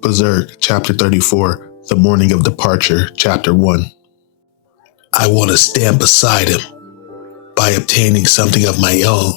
Berserk, Chapter 34, The Morning of Departure, Chapter 1. I want to stand beside him by obtaining something of my own.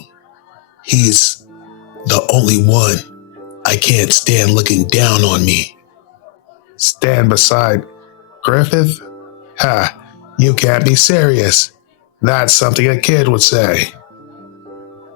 He's the only one I can't stand looking down on me. Stand beside Griffith? Ha, you can't be serious. That's something a kid would say.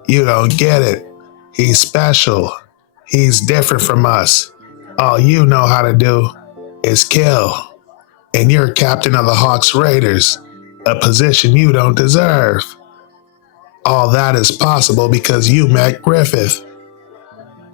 You don't get it. He's special. He's different from us. All you know how to do is kill. And you're captain of the Hawks Raiders, a position you don't deserve. All that is possible because you met Griffith.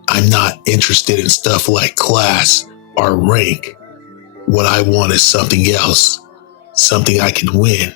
I'm not interested in stuff like class or rank. What I want is something else, something I can win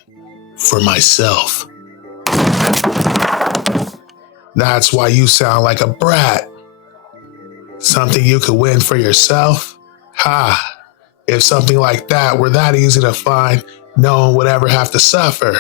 for myself. That's why you sound like a brat. Something you could win for yourself? Ha! If something like that were that easy to find, no one would ever have to suffer.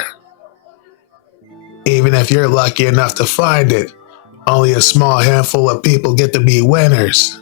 Even if you're lucky enough to find it, only a small handful of people get to be winners.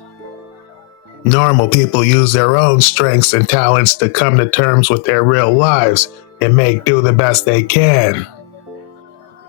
Normal people use their own strengths and talents to come to terms with their real lives and make do the best they can.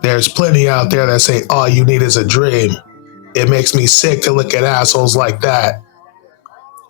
There's plenty out there that say all you need is a dream. It makes me sick to look at assholes like that.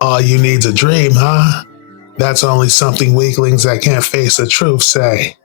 All you need's a dream, huh? That's only something weaklings that can't face the truth say.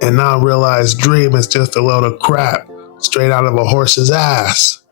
An unrealized dream is just a load of crap straight out of a horse's ass.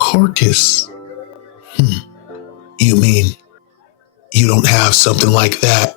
Corcus. You mean you don't have something like that?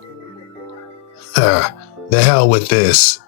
The hell with this.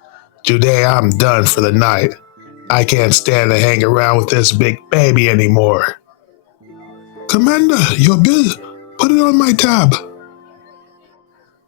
Today I'm done for the night. I can't stand to hang around with this big baby anymore. Commander, your bill. Put it on my tab.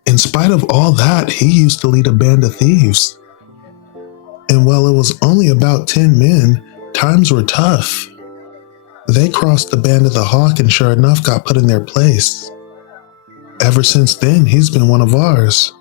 In spite of all that, he used to lead a band of thieves. And while it was only about 10 men, times were tough. They crossed the band of the Hawk and sure enough got put in their place. Ever since then, he's been one of ours.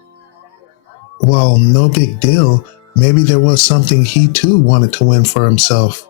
While no big deal, maybe there was something he too wanted to win for himself.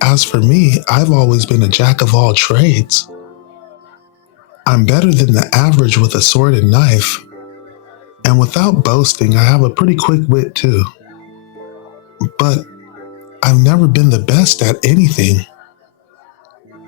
As for me, I've always been a jack of all trades. I'm better than the average with a sword and knife. And without boasting, I have a pretty quick wit too. But I've never been the best at anything.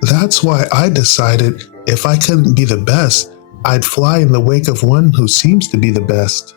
That's why I decided if I couldn't be the best, I'd fly in the wake of one who seems to be the best.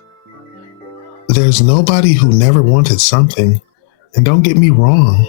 There's nobody who never wanted something, and don't get me wrong,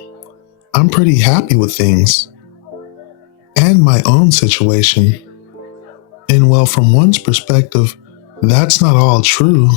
I'm pretty happy with things. And my own situation. And well, from one's perspective, that's not all true.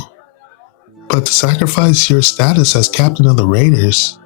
But to sacrifice your status as captain of the Raiders,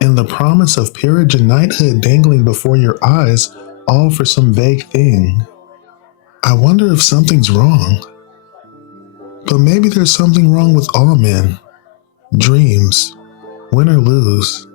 and the promise of peerage and knighthood dangling before your eyes, all for some vague thing. I wonder if something's wrong. But maybe there's something wrong with all men. Dreams, win or lose.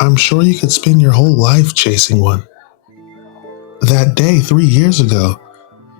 I'm sure you could spend your whole life chasing one. That day 3 years ago,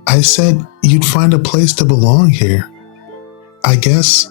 I said you'd find a place to belong here. I guess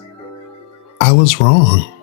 I was wrong.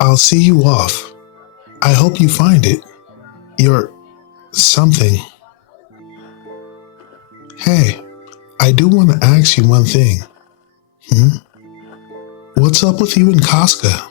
I'll see you off. I hope you find it. Your something. Hey, I do want to ask you one thing. What's up with you and Casca?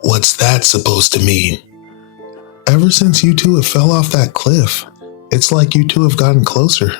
What's that supposed to mean? Ever since you two have fell off that cliff, it's like you two have gotten closer.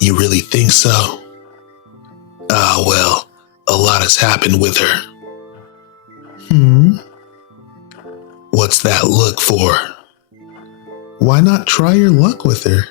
You really think so? Well, a lot has happened with her. What's that look for? Why not try your luck with her?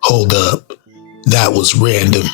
Hold up. That was random.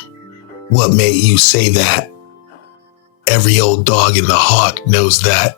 What made you say that? Every old dog in the Hawk knows that.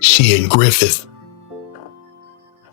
She and Griffith.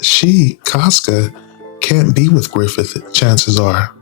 She, Casca, can't be with Griffith, chances are.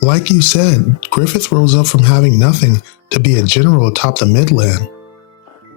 Like you said, Griffith rose up from having nothing to be a general atop the Midland.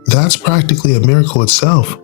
That's practically a miracle itself.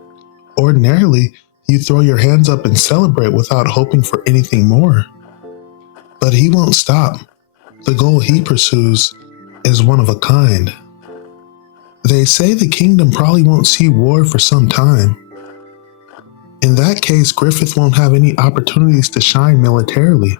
Ordinarily, you throw your hands up and celebrate without hoping for anything more. But he won't stop. The goal he pursues is one of a kind. They say the kingdom probably won't see war for some time. In that case, Griffith won't have any opportunities to shine militarily.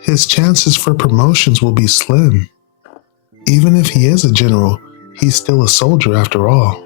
His chances for promotions will be slim. Even if he is a general, he's still a soldier after all.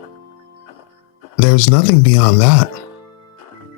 There's nothing beyond that.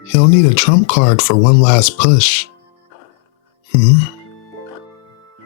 He'll need a trump card for one last push.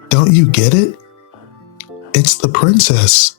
Don't you get it? It's the princess.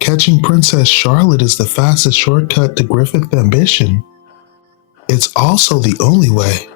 Catching Princess Charlotte is the fastest shortcut to Griffith's ambition. It's also the only way.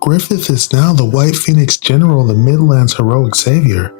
Griffith is now the White Phoenix General of the Midland's heroic savior.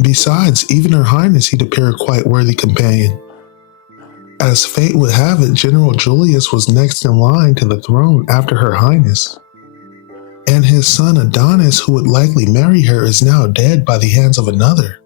Besides, even Her Highness he'd appear a quite worthy companion. As fate would have it, General Julius was next in line to the throne after Her Highness. And his son Adonis, who would likely marry her, is now dead by the hands of another.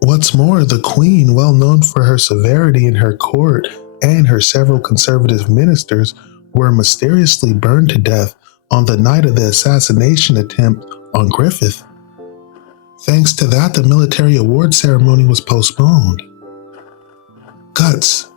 What's more, the queen, well known for her severity in her court and her several conservative ministers, were mysteriously burned to death on the night of the assassination attempt on Griffith. Thanks to that, the military award ceremony was postponed. Guts,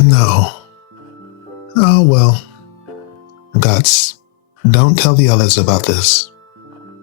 No. Oh well. Guts, don't tell the others about this.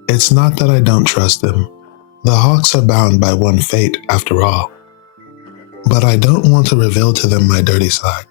It's not that I don't trust them. The Hawks are bound by one fate, after all. But I don't want to reveal to them my dirty side.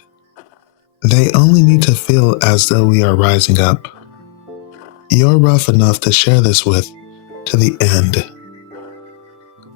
They only need to feel as though we are rising up. You're rough enough to share this with, to the end.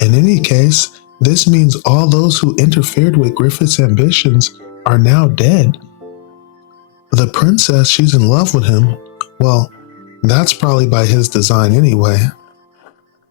In any case, this means all those who interfered with Griffith's ambitions are now dead. The princess, she's in love with him. Well, that's probably by his design anyway.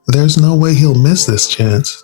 There's no way he'll miss this chance.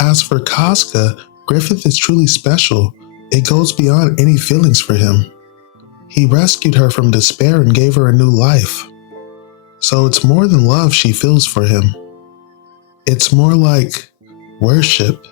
As for Casca, Griffith is truly special. It goes beyond any feelings for him. He rescued her from despair and gave her a new life. So it's more than love she feels for him. It's more like worship.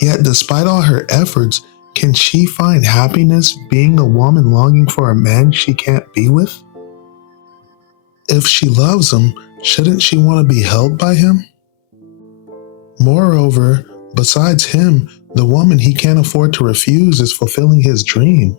Yet despite all her efforts, can she find happiness being a woman longing for a man she can't be with? If she loves him, shouldn't she want to be held by him? Moreover, besides him, the woman he can't afford to refuse is fulfilling his dream.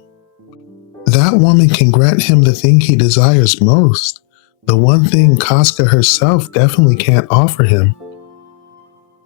That woman can grant him the thing he desires most, the one thing Casca herself definitely can't offer him.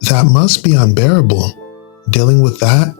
That must be unbearable, dealing with that.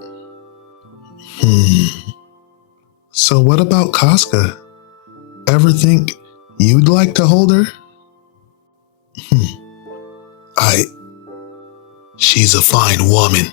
So what about Casca? Ever think you'd like to hold her? She's a fine woman.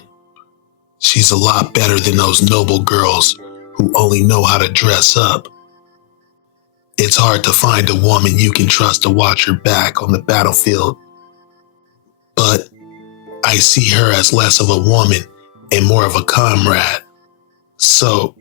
She's a lot better than those noble girls who only know how to dress up. It's hard to find a woman you can trust to watch your back on the battlefield. But I see her as less of a woman and more of a comrade. So,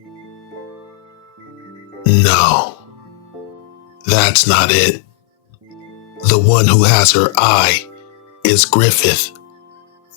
no, that's not it. The one who has her eye is Griffith.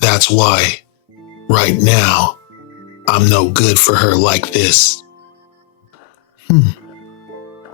That's why, right now, I'm no good for her like this.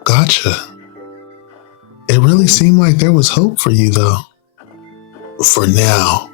Gotcha. It really seemed like there was hope for you, though. For now,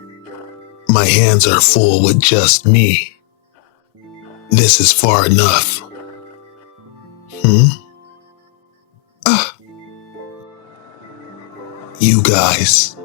my hands are full with just me. This is far enough. You guys.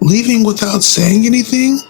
Leaving without saying anything?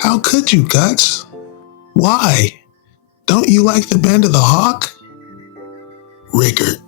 How could you, Guts? Why? Don't you like the Band of the Hawk? Rickard.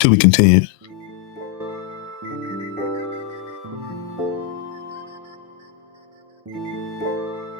To be continued.